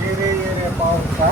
ये रे पावसा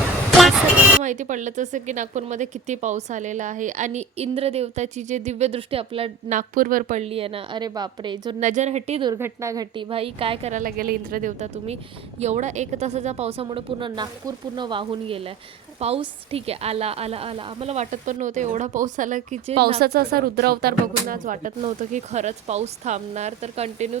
सर्वांना माहिती पडलंच असेल की नागपूरमध्ये किती पाऊस आलेला आहे आणि इंद्रदेवताची जे दिव्यदृष्टी आपल्या नागपूरवर पडली आहे ना, अरे बापरे, जो नजर हटी दुर्घटना घटी. भाई काय करायला गेले इंद्रदेवता तुम्ही. एवढा 1 तासाच्या पावसामुळे पूर्ण नागपूर पूर्ण वाहून गेलाय. पाऊस ठीक आहे, आला आला आला, आम्हाला वाटत पण नव्हतं एवढा पाऊस आला की जे पावसाचा असा रुद्रावतार बघून आज वाटत नव्हतं की खरंच पाऊस थांबणार. तर कंटिन्यू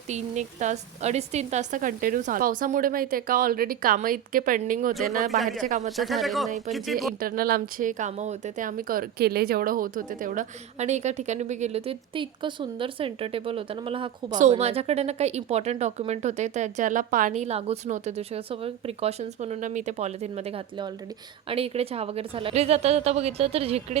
3-1 तास 2.5-3 तास तर कंटिन्यू चालू. पावसामुळे माहितीये का ऑलरेडी कामं इतके पेंडिंग होते ना, बाहेरच्या कामाचं झालेलं नाही, पण जे इंटरनल आमचे कामं होते ते आम्ही केले जेवढं होत होते तेवढं. आणि एका ठिकाणी मी गेले होते, ते इतकं सुंदर सेंटर टेबल होतं ना, मला हा खूप आवडला. माझ्याकडे ना काही इम्पॉर्टंट डॉक्युमेंट होते ज्याला पाणी लागूच नव्हते दुसऱ्या सगळं प्रिकॉशन्स म्हणून ना मी ते पॉलिथिनमध्ये घातले ऑलरेडी. आणि इकडे चहा वगैरे झाला. इकडे जाता जाता बघितलं तर जिकडे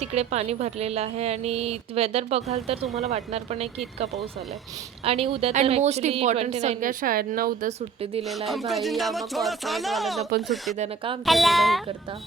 तिकडे पाणी भरलेलं आहे आणि वेदर बघाल तर तुम्हाला वाटणार पण आहे की इतका पाऊस आलाय. आणि उद्या तर मोस्ट इम्पॉर्टंट सगळ्या शाळांना उद्या सुट्टी दिलेला आहे. भाई आम्हा कॉर्पोरेटवाल्यांना पण सुट्टी देणं का आमच्या हे करता.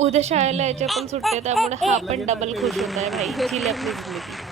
उद्या शाळेला याच्या पण सुट्ट्या, त्यामुळे हा पण डबल खुश होत आहे भाई. ही आपली जिंदगी.